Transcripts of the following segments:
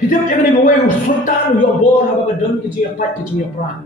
hidup yang ni gawe usultan yo bor haba ka don ki pat ki pra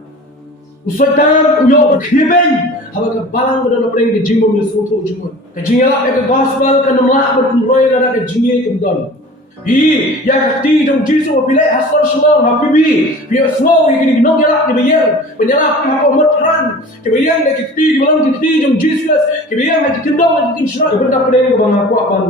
usultan yo khiben haba ka balang ber na preng ki jingmo mi suthu jingmo ka jingela ka gospel ka namla ber roi na ka jingi kum don hi ya ka ti dong jisu pilai hasor shlong ha pibi pi snow yi ki no gelak ki bayer penyala ki ha mot ran ki bayer na ki ti balang ki ti dong jisu ki bayer na ki dong ki shra ber da preng ko bang aku apan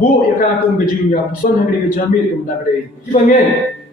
bu ya kan aku ngejing ya puson ha ki jamir ki da kre ki bangen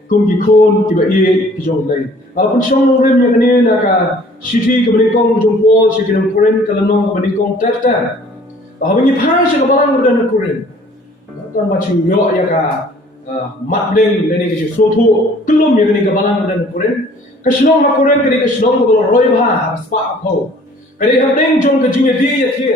kum ki KHUN ki BAIEIT ki jong lai walaupun song rem ya kene na ka city ke bani kong jong pol si kinam kuren kala nong bani kong tata bahwa ni phai si ka balang ber na kuren tan macam yo ya ka mat leng ni ke soto kelum ya ni ka balang dan kuren ka shlong ha kuren ke shlong ko roi bha spa ko kare ha deng jong ka jinge di ya thi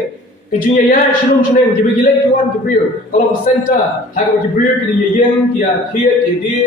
ka jinge ya shlong shleng ke bagi lek tuan ke brio kalau ko center ha ka ke brio ke ye yeng ki ya thi ke di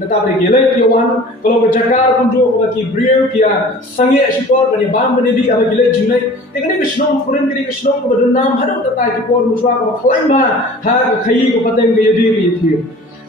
na ta bre ke lek tuan kalau ko jakar pun jo ko ki brio ki ya sange shipor bani bam bani di aba gile jingle te kane ke shlong kuren ke shlong ko badun nam hado ta ta ki por muswa ko khlain ba ha ka khai ko pateng ke ye di ke thi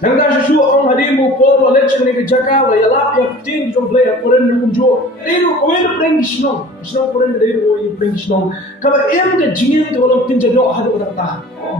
nang da shu ong hadi mu por wa lek chine ke jaka wa ya lap ya tin jong play ya kuren nu jo ero ko ero preng shlong kuren de ero yi preng shlong ka ba em ke jingin to lo tin jado hado ta ta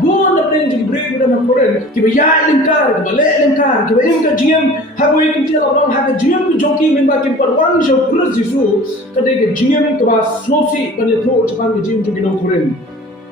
bon na preng jing break na kuren ki ba ya lingkar ki ba le lingkar ki ba em ke jingin ha ko yi tin la long ha ke jingin ku joki min ba ki par wan jo kurus jisu ka de ke jingin to ba slosi ba ne to chapan ke jing jo ki no kuren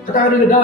kata de da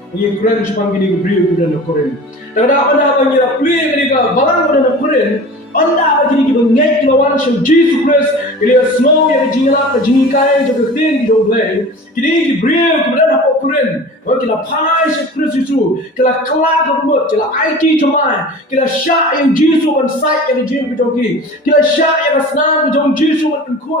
ye kuren chapan ke ni break ku na kuren Tada anda bangira play ketika balang pada kuren anda jadi kita ngek lawan Yesus Kristus dia snow yang jingala ke jingai juga tin juga play kini ki break kemudian apa kuren oh kita pai Yesus Kristus kita kelak kemut kita IT cuma kita syak yang Yesus ban site yang jing bidogi kita syak yang senang bijong Yesus ban ko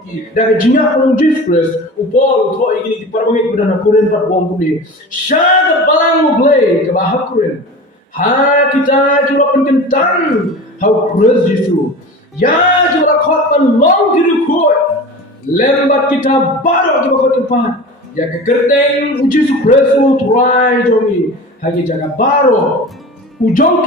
iki dari jingak orang Yesus Kristus upol to ini ki parbangi kemudian kuren pat wong puni syak balang play ke bahak kuren ha kita juga penkentang how praise Yesus ya juga khot man long diru khot lembat kita baru kita khot tempat ya kekerdeng Yesus Kristus try jongi hagi jaga baru ujong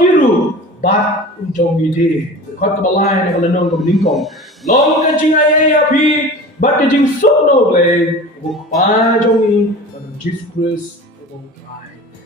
kiru bat ujong ide khot balai na nong ko lingkong long ke jingai ya pi bat ke jing sup no ble pa jongi Yesus Kristus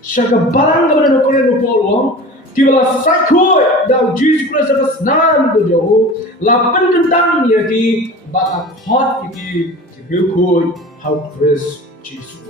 Shaka barang kepada nak korang berpolong, kibala sakoi dah Jesus Kristus atas nam tu jauh, lapan kentang ni ki batak hot ki kibukoi how praise Jesus.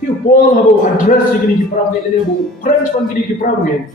Ki Paul habo address ni ki prabu ni habo French pan ki prabu ni.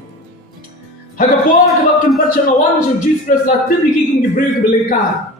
Haga Paul kibak kimpat cuma one show Jesus Kristus lakti ki break belengkar.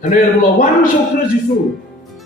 Ane bola one show Kristus Yesus.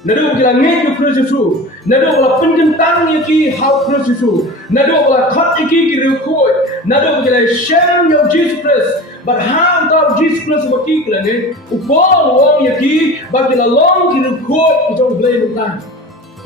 Nado kila ngek Kristus Yesus. Nado bola penkentang ki how Kristus Yesus. Nado bola khot iki ki rukoi. Nado kila share yo Jesus Christ. But how tau Jesus Christ baki kila ne upol wong ki bakila long ki rukoi ki jong blai luka.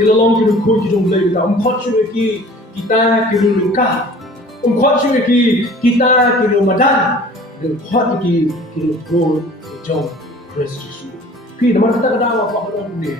Kila long ki rukoi ki jong blai luka. Khot shu ki kita ki luka. Khot shu ki kita ki Ramadan. Khot ki rukoi ki jong Christ Yesus. Pi nama kita kadawa apa orang ni.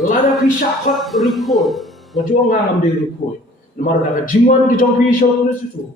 Lada pisah khot rukoi. Macam orang ambil rukoi. Nomor dah jingwan ke jong pi show Kristus Yesus.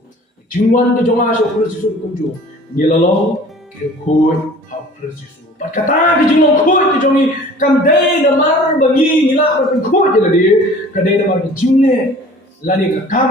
Jingwan ke jong show Kristus Yesus kumju. Nyelalong ke khoi ha Kristus Yesus. Pat kata ke jingong khoi ke jong ni kam dei nomor bangi ngila ber khoi je ladi. Ka dei nomor ke jingle lani ka kam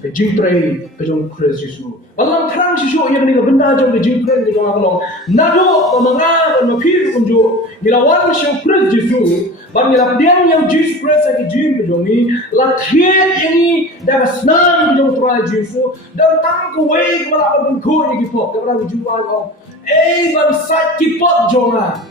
ke jingtrei ke jong Kristus Yesus. Balang terang sisu yang ni benda jong ke jingtrei ke jong akalong. Nado pemanga bermapir kumju. Ngilawan show Kristus Yesus. Bang nilap dia yang Jesus Christ lagi jim kejongi, latihan ini dah senang kejong try Jesus, dah tang kuway kepala abang kau ni kipot, dah pernah jumpa kau, bang sat kipot jonga,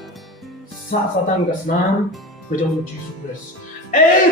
sat satang kesenang kejong Jesus Christ,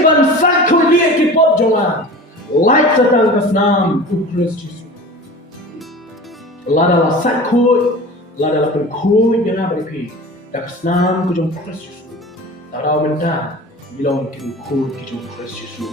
bang sat kau dia kipot jonga, light satang kesenang Christ Jesus, lada la sat kau, lada la pen kau yang apa ni, dah kesenang kejong Christ Jesus. Tarau mentah, bilang kita khoi kita Kristus Yesus.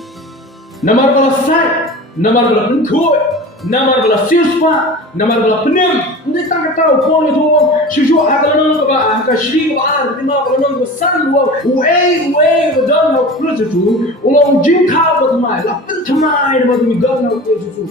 Namar bala sai, namar bala penkoi, namar bala siuspa, namar bala penem. Ini tak tahu pun itu susu akalan apa, akasri apa, lima akalan apa san apa, uai bedan hak Kristus Yesus. Ulang jingkau betamai, lapen tamai nama demi bedan hak Kristus Yesus.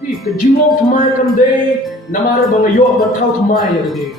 Kajingong thamai kamde namar bangayo bantau thamai yade.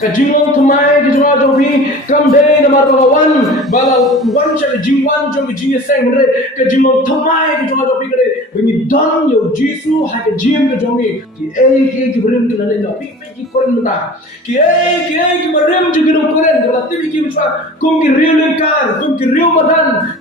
Kajingong thamai kajwa jobi kamde namar bangawan bala chak jingwan jong jing seng re kajingong thamai kajwa jobi kade bengi dan yo Jisu ha kajim kajongi ki ki brim to nale no ki koren mata ki brim to gino koren kala tibi ki mcha kum ki riu kar kum ki riu madan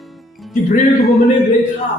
ki brim to mane ble tha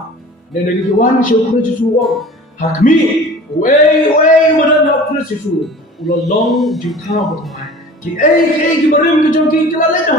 ne ne ki wan show kure Jisu wo hakmi way madan ha kure Jisu ulo long jing tha bo mai ki brim to jongi kala le no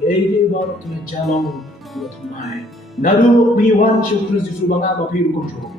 ki ba to jalong bo mai naru mi wan show kure Jisu banga ma pi ru ko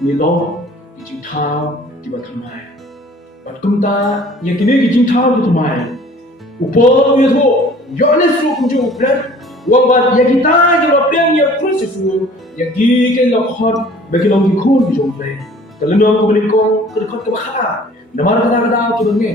ni long ki jing tha ki ba thamai bat kumta yakini ki jing tha ki thamai upo ye tho yones ru kum ju pret wang bat yakita ki ba preng ye Kristu yaki ke lo khot be ki long ki khun ki jong le kaleno ko beli kong ke khot ke ba kha namar kata ki bange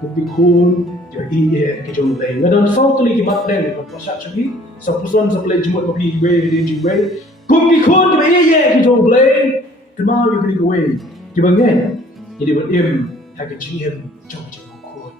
ku ki khun ki ye ki jong le ngadon sautli ki mat le ko pasat chabi sa puson sa ple jumot ko pi we ji we ku ki khun ki ye ki jong le kemau you kini kowe kibangen jadi berim ha ke jim jong ko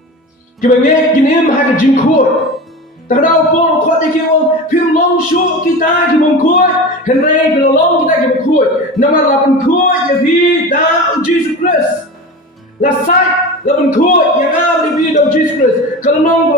kibangen kinim ha ke jim ko tadau pon ko de ki wong phim long shu kita ki mong ko henry ke long kita ki ko namar lapan ko ye vi da Jesus Christ la sai lapan ko ye ga vi da Jesus Christ kalnong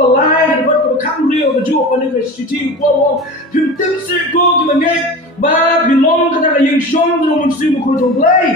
ba lai wat ko kam rio ko ju pa ni ke city ko wong phim tim se ko kibangen ba bilong kata yang shong no mun sim ko jong play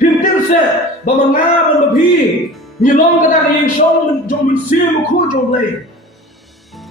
phim tim se ba manga ban ba phi ni long kata yang shong jong mun sim ko jong play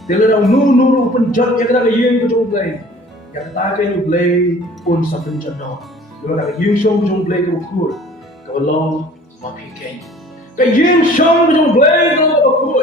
tele ra nu pen jot ya kata yang ko jong play ya kata ke you play pun sa pen jot no lo kata yang shong jong play ko ko ka long ma phi ke yang shong jong play ko ko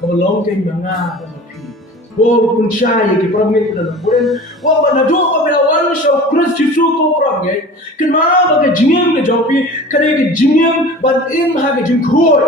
ka long ke manga Bol pun cahaya ki perangai kita nak bukan. Wah mana dua apa wan show Chris Jisu ko perangai. Kenapa bagai jingem ke jopi kerana ke jingem ban im ha ke jing khoi.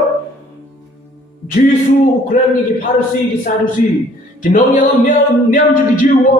Jisu Ukraine ki Farsi ki Sadusi ki nong yang niam ju ki jiwo.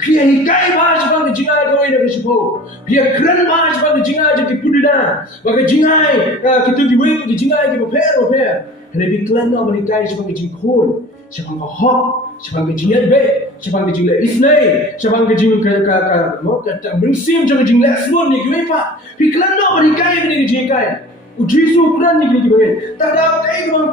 Pia hikai bahas bang jingai ko ina ke sipo. Pia keren bahas bang jingai ju ki pudina. Bagai jingai kita ki wei ki jingai ki paper. Hendak klan no menikai sebang jing khoi. Sebang hok sebang jing be sebang jing le isnai sebang jing ka mo ka mingsim jang jing le slon ni ki pa piklan no bari kai ni jing kai u Jisu Quran ni ki be ta da kai no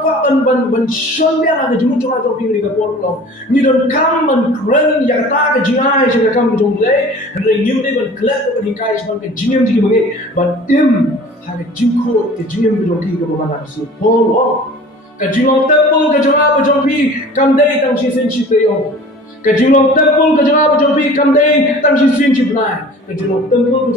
pa ban shon be la jing chong to pi ni ka pon lo ni don kam man Quran ya ta ka jing ai se ka kam jong le re nim ni ban klat bari kai sebang ka jing ki be ban im ha ka jing ko ke jing bi jong ki ka ba na su pon lo Kajingong temple kajanga bajompi kamdei tang si sen si teo. Kajingong temple kajanga bajompi kamdei tang si sen si blai. Kajingong temple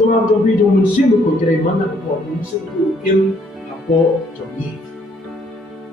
kajanga bajompi jong mensim ko kire mana ko mensim ko im hapo jongi.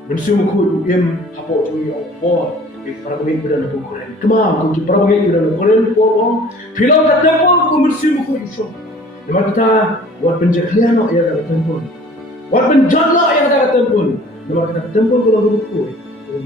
Mensim ko im hapo jongi opo. Para pemain berada di Korea. Kemana? Para pemain berada di Korea. Polong. Film temple ko mensim ko iso. Dimana kita buat penjagaan ya ada temple. Buat penjagaan ya ada temple. Nama kita temple kalau begitu,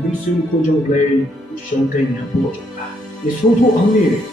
musim kujang play, shongkai ni apa juga. Ini suatu angin,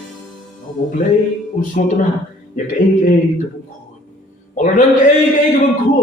aku play, semua tu na, ya ke buku. Kalau dan ke buku,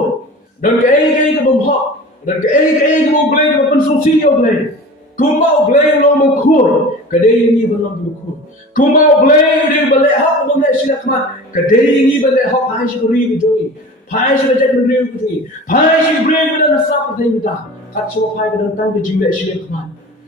dan ke buku, dan ke buku play, ke pensulusi yo play. Kumbau play long buku, kedai ini belum buku. Kumbau play dia balik hak, belum nak silap mah. Kedai ini balik hak, hai syukuri bijoi. Pai sudah jadi beriu kucing. Pai sudah beriu kita nasab pertanyaan kita. Kat semua pai kita tentang kejingla silap keman.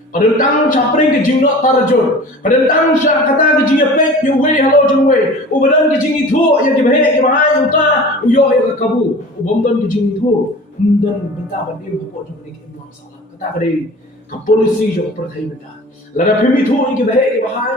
Pada tentang capring kejingla tarajur. Pada tentang syak kata kejingla pek yang way hello jeng way. Ubadan kejing itu yang dibahaya kemahai uta uyoh yang kabu. Ubamdan kejing itu umdan benta bandim hapok jeng ni kemang salah. Kata kadai polisi jeng pertanyaan kita. Lalu pim itu yang dibahaya kemahai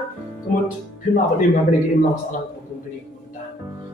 kemut pimlah bandim kami ni kemang salah.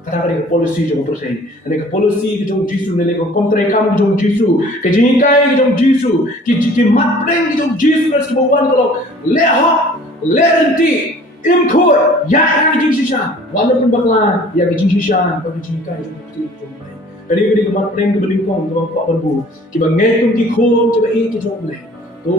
Kata ke polisi jong terus ini. Ane ke polisi ke jong Jisu, nele ke kontrekam ke jong Jisu, ke jingkai ke jong Jisu, ke matpreng ke jong Jisu terus ke bawan kalau lehok, lerenti, imkur, ya ke jing sisa, walaupun bakla ya ke jing sisa, ke jingkai jong lain. Kali ke matpreng ke belingkong ke bangkok berbu, ke bangetung ke KUM coba ke jong lain. Tu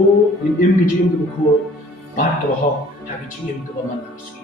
im ke jing ke buku, bat ke bahok, ha ke jing ke baman nafsi.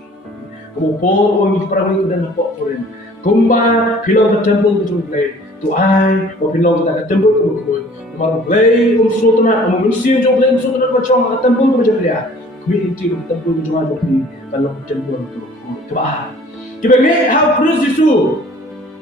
Kemudian orang itu pernah itu dan nampak foreign. Kumba pilong ke temple ke jong BLEI. Tu ai wa pilong ke temple ke bukun. Nama BLEI sotna mensiun jong BLEI sotna macam ke temple ke jong dia. Kui inti ke temple ke jong jong pi kalau temple tu. Kebah. Kita ngai how Chris Yesu.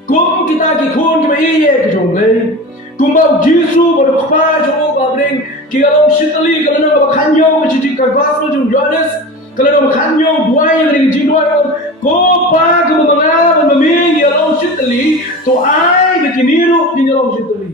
Kum kita ki KHUN kita iye ke jong BLEI. Kumba Yesu ber khpa jong ba bring ki kalau shitali kalau nak khanyo ke ji ka gospel jong Johannes. Kalau nak khanyo buai ring ji doa ko pa ke mengal meming ya long shitali to ai ke kiniru di long shitali.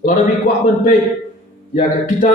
Kalau nabi kuat ban pe ya ke kita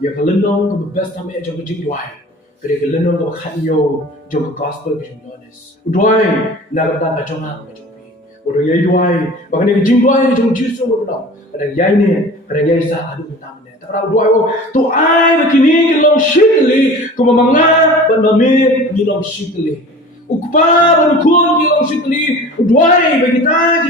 ya ke lenong ke best time jong ke ji doai. Ke lenong ke khanyo jong ke gospel ke jong Johannes. Doai na ka ta jong ha ke jong pi. Odo yai doai ba ke ji doai jong Yesu mo dong. Kadang yai ni kadang yai sa adu tam ni. Tak tahu doai to ai ke kini ke long shitali ko manga ban meming ni long shitali. Ukpa berkun ki long shitli udwai bagi kita ki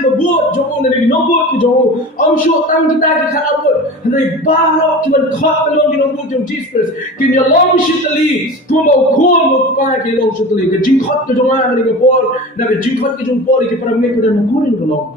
babut jong dari nombor ki jong om sho tang kita ki kharabut dari baro ki ban khot belong ki nombor jong Jesus ki ni long shitli tu mau khol ukpa ki long shitli ki jing khot ki jong an ni ki bol na ki jing khot ki jong bol ki para me ko dan kurin ko long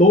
to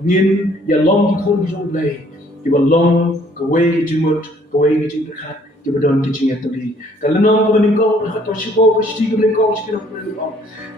ngin ya long ki khon ki jong BLEI ki ba long ka wei ki jimut ka wei ki jing khat ki badon ki jing atli kalau nong ko ningko ko shibo ko shti ko ningko shti ko ningko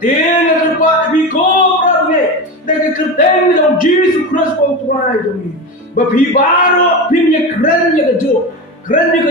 den ka pa bi ko rage de ka kerten ni Jesus Christ ko try to me ba phi baro phin ye kren ye ka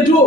jo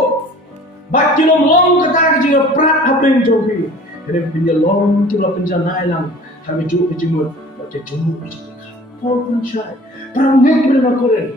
ba ki long ka ta ki jing prat hapeng jo ki kene phin ye long ki la penjan nai lang ha mi jo ki jimut ba te jo ki jing ka por kun chai pra ngek ni na koren.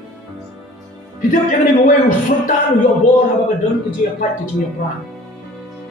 Hidup yang ni ngawai usultan uyo bor haba kadon ke jia pat ke jia pra.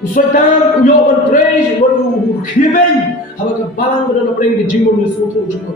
Usultan uyo ban praise ban khiben haba ka balang ban na preng ke jimo ni sutu jimo.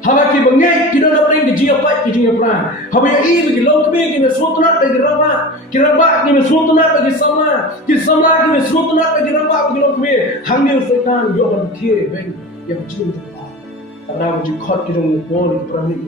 Haba ki bangai ki na preng ke jia pat ke jia pra. Haba ya i ki long ke ki na sutu na ke raba. Ki raba ki na sutu na ke sama. Ki sama ki na sutu na ke raba ki long ke hangi usultan uyo ban khiben yang jimo jimo. Ara ji khot ki jong bor ki pra ni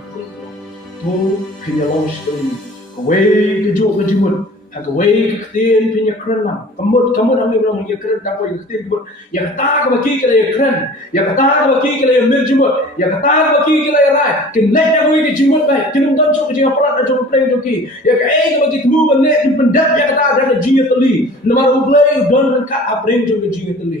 tu punya long story, away ke jo ke jimut, hak away ke keten punya keren lah. Kamu hamil orang punya keren tak boleh keten jimut. Yang kata ke bagi kita yang keren, yang kata ke bagi kita yang mil jimut, yang kata ke bagi kita yang rai. Kenai yang away ke jimut baik, kenum dan cok jangan perat dan cok play joki. Yang ke bagi temu benek di pendat yang kata ada jingat teli. Nama BLEI udah dekat apreng jok ke jingat teli.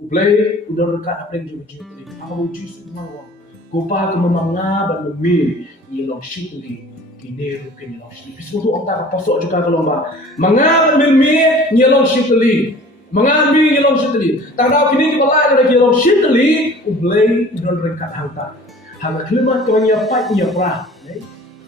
BLEI udah dekat apreng jok ke jingat teli. Apa uji semua orang. Gopa ke memanga dan memil ni long shitli kineru ke ni long shitli. Semua tu orang tak pasok juga kalau mbak. Manga memil ni long shitli. Mengambil ni long shitli. Tak tahu kini kita lain ada long shitli. BLEI udah dekat hantar. Hanga kelemat tu yang pat ni pra.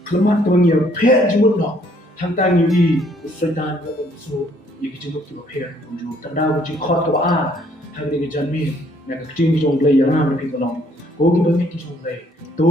Kelemat tu yang pet jemut no. Hantar ni di setan dan so ye jemut tu pet tu. Tak tahu ji khot tu a. Hang ni janmin. Nak kecing jong BLEI yang ramai pi kolong. Kau kita bangai kisah BLEI, tu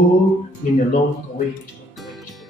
ni long kau wei kisah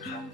kan.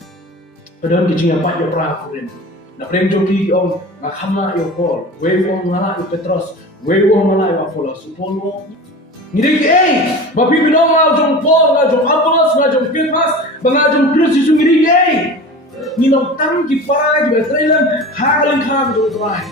Padahal kisah apa yang pernah kuren. Nak prem joki om, nak hamla yo Paul, wei om ngala yo Petrus, wei om ngala yo Apollos, Paul om. Ngiri bapi binong ngala jong Paul, ngala jong Apollos, ngala jong Petrus, ngala jong Kristus itu ngiri ni long tam ki para ki betrayal hagalin kham jong trai.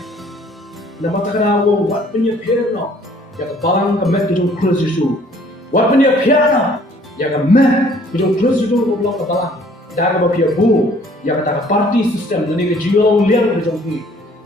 Nama tak kena wong buat penyepir no, yang balang kemet jong Kristus itu. Wat punya piana yang meh hidung terus hidung ulang kebalang dah ke bapia bu yang kata party system ni ke jiong liang ke jongki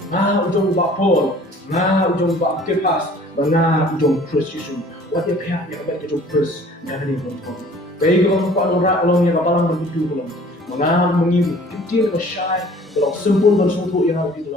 ngah ujung bak Paul ngah ujung bak kepas ngah ujung terus Yesus wat dia pihak yang baik ke jong terus dah ni betul baik kalau pak norak long yang kebalang begitu kalau ngah mengibu kecil ke shy kalau sempurna dan sungguh yang harus itu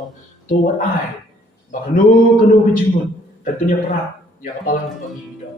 to what I baknu kenu ke jimun dan punya perat yang kebalang bagi hidup.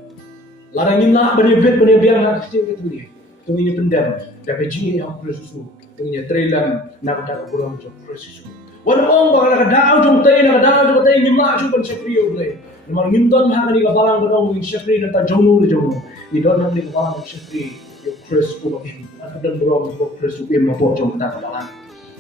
Larangin nak berbet biar nak kecil ke tu ni. Tu ini pendam. Dapat jingi yang Kristus. Tu ini trailan nak tak kurang jom Kristus. Wan ong bakal nak dau jom tay ni mak jom pensepri boleh. Nomor nginton hang ni kabalang berong ni sepri dan tak jono. Ni don hang ni kabalang sepri yo Kristus ko bakin. Ada dan berong ko Kristus im mapot jom tak kabalang.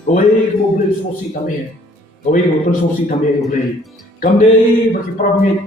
Oi ko boleh sosi kami. Oi ko sosi kami boleh. Kamdei bagi prabangit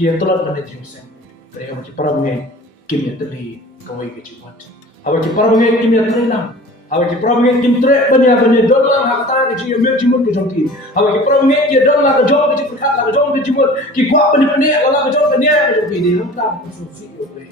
kia telat pada Jerusalem. Mereka bagi para mengai kimia teli kawai ke jimat. Apa ki para mengai kimia teli lang. Hawa ki prabangit kim trek banya dong lang hakta ke ji mer jimut ke jongki. Hawa ki prabangit ki dong la ke jong ke jikhat la ke jong ke jimut ki kwa bani la ke jong ke nia ke jongki di hamta ke susi yo play.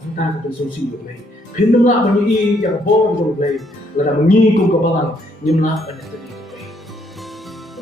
Hamta ke susi yo play. Pindam la bani I ya bo ke jong play. La da mengi ku ke balang nyim la bani tadi play.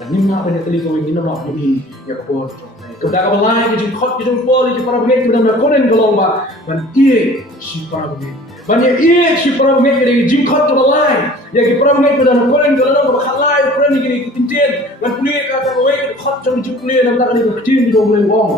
La nyim la bani tadi ko nyim la bani ya ke bo ke jong play. Ke da ke balai ke jikhat ke jong pol ki prabangit ke dam na koren ke long ba ban I si prabangit. Banyak ia si perang mengai kiri jingkot ke balai, ya ki perang mengai pada koren kalau nak berhalai koren ni kiri tintin, dan punya kata kowe kot jom jumpunya nanti kali berkecil di dalam mulai wong,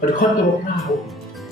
ada kot ke berperahu,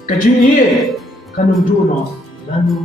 kajing ia kan menjuno lalu,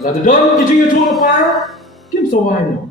lalu dalam kajing itu apa? Kim sawai no,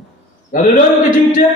lalu dalam kajing tep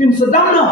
kim sedang no,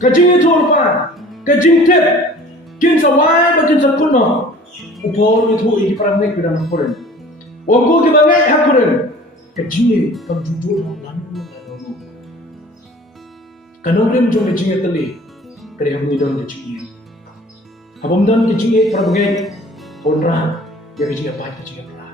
kajing itu apa? Kajing tep kim sawai bakin sekun no. Upor itu iki perang mek bidan hakuren. Wongko ki bangai hakuren. Kajie kam jujur lalu. Kanongren jong kajie tali. Kare hamni don kajie. Habom don kajie perang mek honra ya kajie apa kajie pra.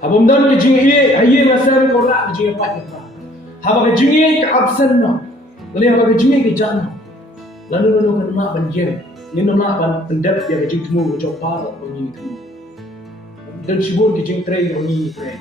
Habom don kajie aye masam honra kajie apa pra. Haba kajie ka absen no. Lalu haba kajie ki jana. Lalu kan nak banjir. Ini nama ban pendap yang kecil temu macam parok bunyi itu. Dan cibur kecil tray bunyi tray.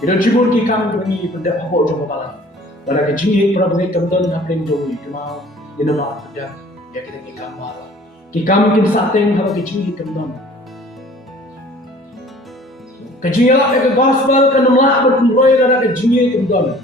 Dan cibur kikam bunyi pendap apa macam apa. Pada kecil pernah bunyi kemudian hapeng bunyi kemau. Ini nama pendap yang kita kikam parok. Kikam kin sateng haba kecil kemudian. Kecil lah ke gospel kan nama berkumroy ada kecil kemudian.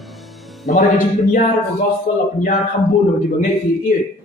Nama kecil penyiar ke gospel penyiar kampung di bangai ini.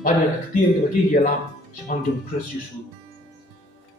Banyak ketian kebagi ialah sebang jom Kristus Yesus.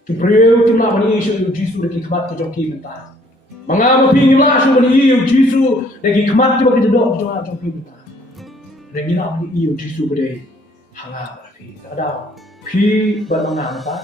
Tupriu timlah bani Yesus Yesus lagi kemat ke joki mentah. Mengapa pingin lah Yesus bani Yesus lagi kemat ke bagi jedok joki mentah. Dan gila bani Yesus berdei hangat berarti. Ada pi bermangan mentah.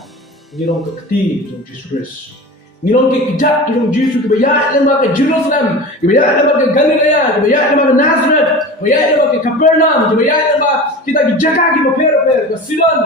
Ngirong ke keti jom Yesus. Ngirong ke kejak jom Yesus ke bayar lembah ke Jerusalem, ke bayar lembah ke Galilea, ke bayar lembah ke Nazareth, ke bayar lembah ke Capernaum, ke bayar lembah kita dijaka kita per ke Sidon,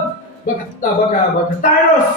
baka Tyrus,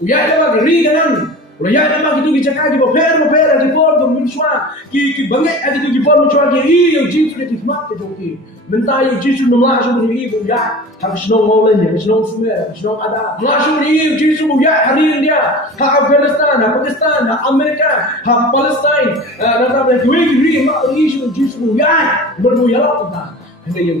ke bayar lembah ke Regan, ke bayar lembah kita dijaka kita per di pol ke Munswa, ki bangai ada di pol Munswa ki yang Yesus ke hikmat ke joki. Mentah yang Yesus memelah semua ini buya, hak senang maulen dia, senang semua, senang ada. Melah semua ini Yesus buya hari dia, hak Afghanistan, hak Pakistan, hak Amerika, hak Palestine, nanti ada dua kiri mak Yesus buya, berbuya lah kita. Hendak yang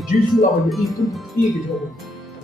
Yesus lah bagi itu kita jawab.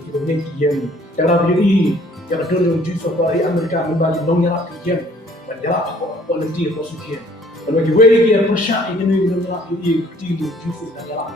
Kita bagi kian, cara bagi yang ada yang Yesus dari Amerika membagi nongnya lah kian, menjalak apa politik apa sukian. Dan bagi wei kian persyak ini menjalak ini kita Yesus dan jalak.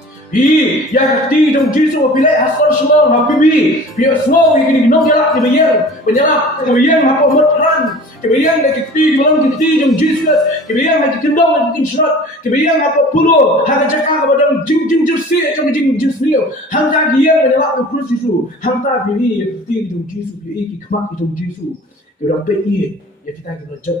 Hi, ya kati dong Yesus pilih asal semua habibi, biar semua yang ini nong jalak kebayang, menyalak kebayang apa merhan, kebayang lagi kati malam kati dong Yesus, kebayang lagi kendong lagi kinsurat, kebayang apa pulo, hanya cakap kepada jing jersey, macam jing jersey, hanya dia menyalak ke Kristus Yesus, hanya pilih ya kati dong Yesus, pilih kemak dong Yesus, kita pilih ya kita belajar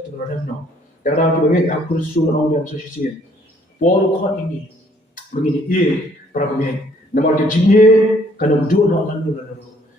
terhadap no, karena kita ingat aku Kristus orang yang sesuai, walau kau ini begini para pemain. Nama kecilnya kan dua lalu.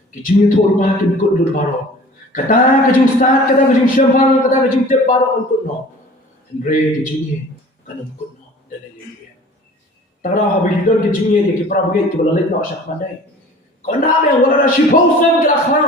Kecilnya tu orang pakai ikut dua baru. Kata kecil start, kata kecil syampang, kata kecil tep baru ikut no. Andre kecilnya kan ikut no dan lain-lain. Tara habis itu kecilnya dia para pemain tu balik no asyak mandai. Kena yang wala shipau sem kelakhan,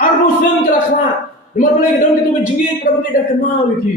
arbu sem kelakhan. Nama balik dan kita kecilnya para pemain dah kenal lagi.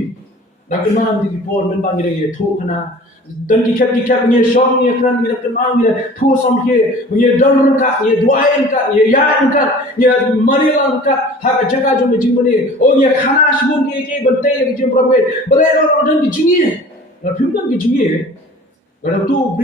Dah kenal di pol membang dia tu kena. Dan kita punya shop ni kan kita kenal dia tu sampai punya down kat dia duain kat dia yain kat dia marilan kat hak jaga jom jing bani oh dia khana sebelum ke bentai jom prophet boleh orang dan dijingi dan pimpan dijingi kalau tu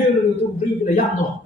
beri kita yak no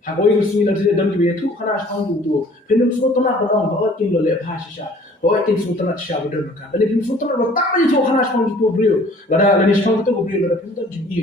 hak oi sui nanti dan dia tu khana sebelum tu pimpan semua tanah orang bawa king lo le phasha bawa king semua tanah sya betul kan dan pimpan semua tanah tak boleh tu khana sebelum tu beri ada lagi sebelum tu beri ada pimpan jingi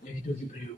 yang itu beri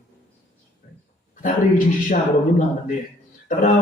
tak ada yang sya kalau nyimlang mande tak ada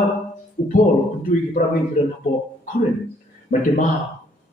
upol untuk iki prawi dan apa koren macam mah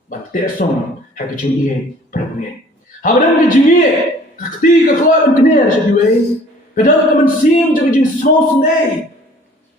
bakte song hak jingi prawi habadan ke jingi kakti ke keluar benar sediwei kadang teman sim jadi jing sos nei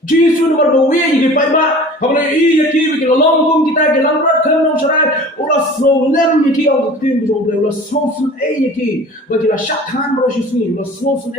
Yesus nomor 2 jadi pai ba Habis yaki bikin long kum kita ke langrat kan nong serai ulah solem yaki orang tim bijong play ulah sonsun yaki bagi la syakhan berosisni ulah sonsun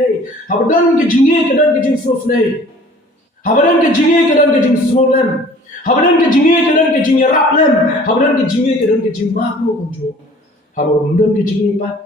habis dan ke jingi ke dan ke jing sonsun habis dan ke jingi ke dan ke jing solem habis dan ke jingi ke dan ke jing raplem habis dan ke jingi ke dan ke jing maku kunjo habis dan ke jingi pat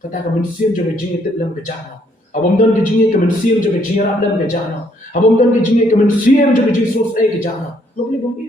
kata ke mensim jo ke jingi tetlam ke jano abam dan ke jingi ke mensim jo ke jing raplem ke jano abam dan ke jingi ke mensim jo ke jing sos ke jano lo boleh bagi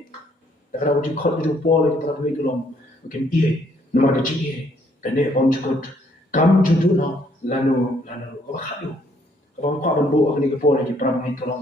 tak ada wujud khot jo pol ke para bagi kelom mungkin nomor ke jingi kene bom jukut kam juju na lanu ko khadu abam ko abam bo akni ke pol ke para bagi kelom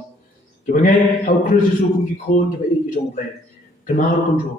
ke bangai how close you kum ki khon ke bai jong play kenal kun jo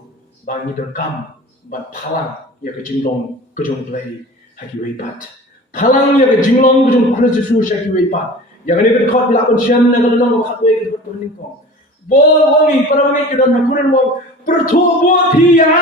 bangi dan kam ban phalang ya ke jinglong ke jong play haki wei pat phalang ya ke jinglong ke jong close you haki wei pat ya kene ke khot bila kon sian na long khat wei ke khot ni ko bol wongi para bagi ke dan hakuren wong perthobo thi ya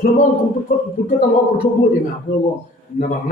Kelompok kumpul kumpul tanggung perthobo dia ngah bol na bang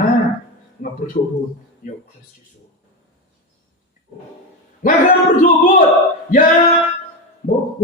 na perthobo ya close you Ngakan pertubut ya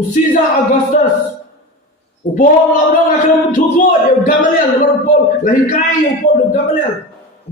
Caesar Augustus upol labdong ngakan pertubut ya Gamaliel nomor upol lahikai ya upol de Gamaliel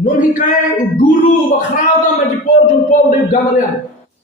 non hikai guru bakrauta maji pol jumpol de Gamaliel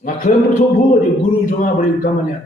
ngakan pertubut ya guru joma beri Gamaliel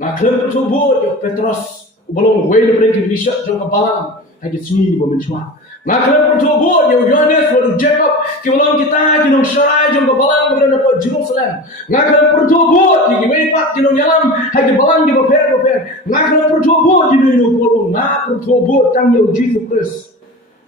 ngakan pertubut ya Petrus bolong way de breaking research joma balang hagi sini bo menchwa ngakan pertubut ya Yohanes walu Jacob Kimalang kita kinong syarai jom balang kepada dapat Jerusalem. Ngakan pertubut di wepat kinong yalam hagi balang di baper. Ngakan pertubut di nino polong ngak pertubut tang yau Jesus Christ.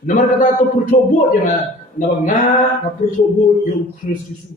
Nomor kata tu pertubut yang nama ngak pertubut yau Christ Yesus.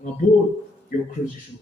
Ngabut yau Christ Yesus.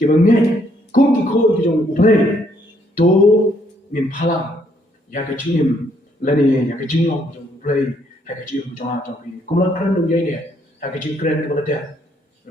Kimangai kum kikol kijong uplay to min palang ya kecim lani ya kecingong kijong uplay. Hak kecil macam apa ni? Kumpulan keren dong jadi ni. Hak kecil keren kepada dia.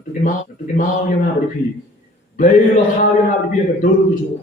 Tukin mau yang apa dipi? BLEI lah tahu yang apa dipi yang kedua tu.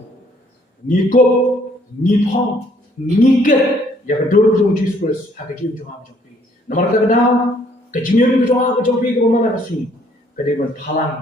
Nikop, nipong, niket yang kedua tu Jesus Christ. Hak kecil macam apa dipi? Nama kita kenal. Kecilnya macam apa dipi? Kamu mana kasih? Kadang palang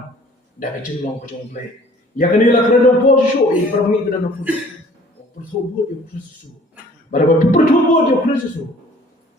dah kecil long macam BLEI. Yang ini lah keren dong pol show. Ini perbangi kita nak pun. Pertobot yang Kristus. Berapa pertobot yang Kristus.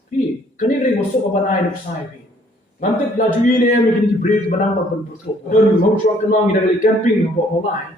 Pi, kani kering masuk ke banai nak sai pi. Nanti laju ini mungkin di break banang apa bertop. Dan mau cuak kenang kita kali camping apa online.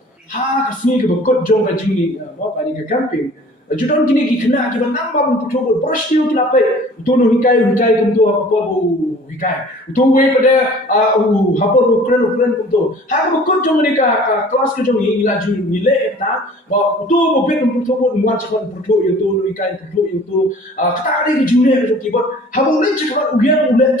Ha kasni ke bekot jong ka jingi, mau kali ke camping. Judan kini ki kena ki banang apa bertop brush dia kita apa. Itu no hikai kentu apa bu hikai. Itu we pada apa ukren kentu. Ha bekot jong ni ka kelas ke jong ni laju nilai eta. Ba itu bopet bertop muat cepat bertop itu no hikai bertop itu kata ada ke june ke kibot. Ha bo ni cepat ugian ulah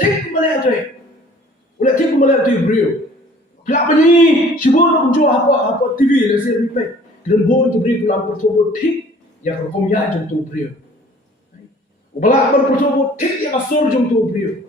tek mana tu. Ulah tek mana tu brio. Pelak ni sibuk kunjo apa TV lesi replay. Dan bol tu brio dalam bertop tik yang hukum ya jom tu brio. Ubala berpercobot tik yang asal jom tu brio.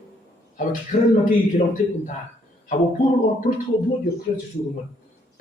Habis keren maki kilong tik unta. Habis pun orang percobot yo Kristus Yesus rumah.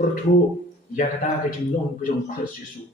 Perco ya kata ke jilong bejong Kristus Yesus.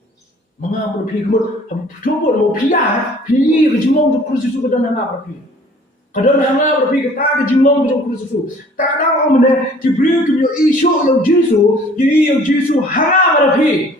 Manga berpi kemur habis percobot mau pia ke jilong tu Kristus Yesus kadang hanga berpi. Kadang hanga berpi kata ke jilong bejong Kristus Yesus. Tak ada orang mana ki brio ki yo isu yo Yesus, yo Yesus hanga berpi.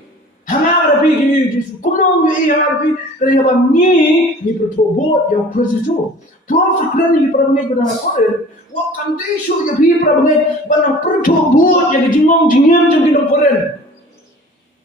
Hanga rapi kini Yesus. Kuno ni hanga rapi kerana apa ni pertobot yang Kristus itu. Tuhan sekarang ni peranggai pada Korea. Wah kandisu yang pi peranggai bana pertobot yang jingong jingem jingong Korea.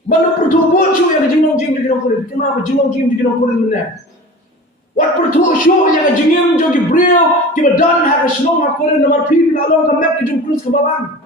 Bana pertobot tu yang jingong jingong Korea. Kenapa jingong jingong Korea mana? Wah pertobot yang jingem jingong brio kita dan harus selong Korea nomor pi lalu kami kita Kristus ke bawah.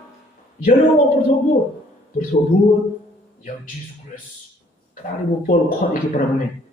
Jangan wah pertobot yang Jesus Christ. Kerana bopol khot iki peranggai.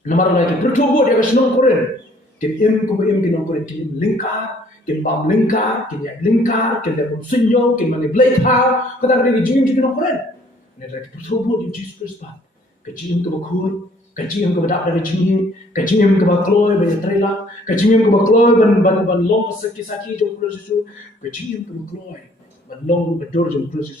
Nomor lagi pertobot yang senang Korea. Kim kinong Korea kim lingkar, kim bam lingkar, kim yak lingkar, kim yak senyo, kim mani BLEI thar. Kata dia jing kinong Korea. Ni lagi pertobot yang Jesus Christ pak. Kecing ke bakul, kecing ke badak dari jing, kecing ke bakloi banyak trailer, kecing ke bakloi ban long saki jom Kristus Yesus, kecing ke bakloi ban long bedor jom Kristus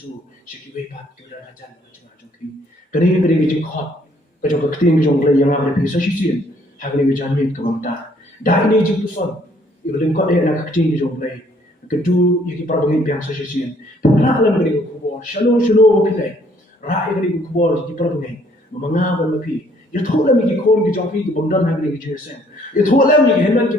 Yesus. Syekh Wepat kita ajar macam ki. Kini kita khot, kita keting jong BLEI yang ada di sosial. Hari ini kita ambil kemudian. Dah ini jumpa son. Ibu lengkap dia nak keting jong BLEI. Kedua, yang kita perbangi pihak sosial. Pernah alam kita kubur. Shalom pilih. ra ini ku kubor ki perbangai mamanga ban mapi ya thola mi ki khon ki jopi ki bomdan ha ki jesen ya thola mi ki hendan ki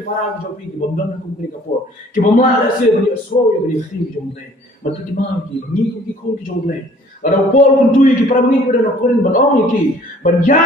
para ki jopi ki bomdan ha ku ni kapor ki bomla la se ni so ya ni khti ki jomle matu ki ma ki ni ku ki khon ki jomle ada pol pun tu ki perbangai ku na korin ban ong ki ban ya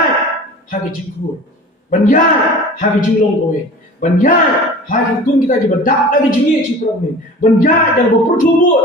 ha ki jingkur ban ya ha ki jinglong kowe ban ya ha ki kun kita ki badak lagi jingi ci perbangai ban ya yang berpertubut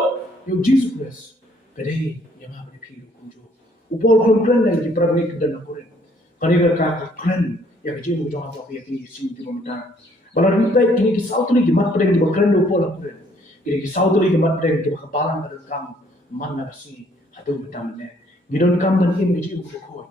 yo Jesus Christ kadai yang ha ni pi ku jo upol kon kren lagi perbangai ke dan korin kaniga ka kren ya ke jimu jong apa ya ki si ti momenta balar ni tai kini ki sautuli ki mat preng ki bakren do pola kren kini ki sautuli ki mat preng ki bakabalang ka kam man na si hatu betam ne gidon kam dan im ki jimu ko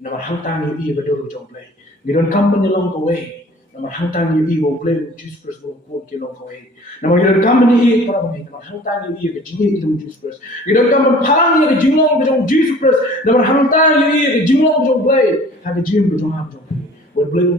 na mar hangtang ni i badoro jong play gidon kam ban long ko we na mar hangtang ni i wo play Jesus Christ bo ko ki long ko we na mar gidon kam ni i para ba na mar hangtang ni i ke jingi ki Jesus Christ gidon kam ban phalang ni ke jinglong ko Jesus Christ na mar hangtang ni i ke jinglong ko play hage jim ko jong ha jong won blay ko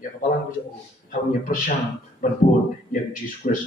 ya kapalang ko jong ha ni persyang ban bod ya Jesus Christ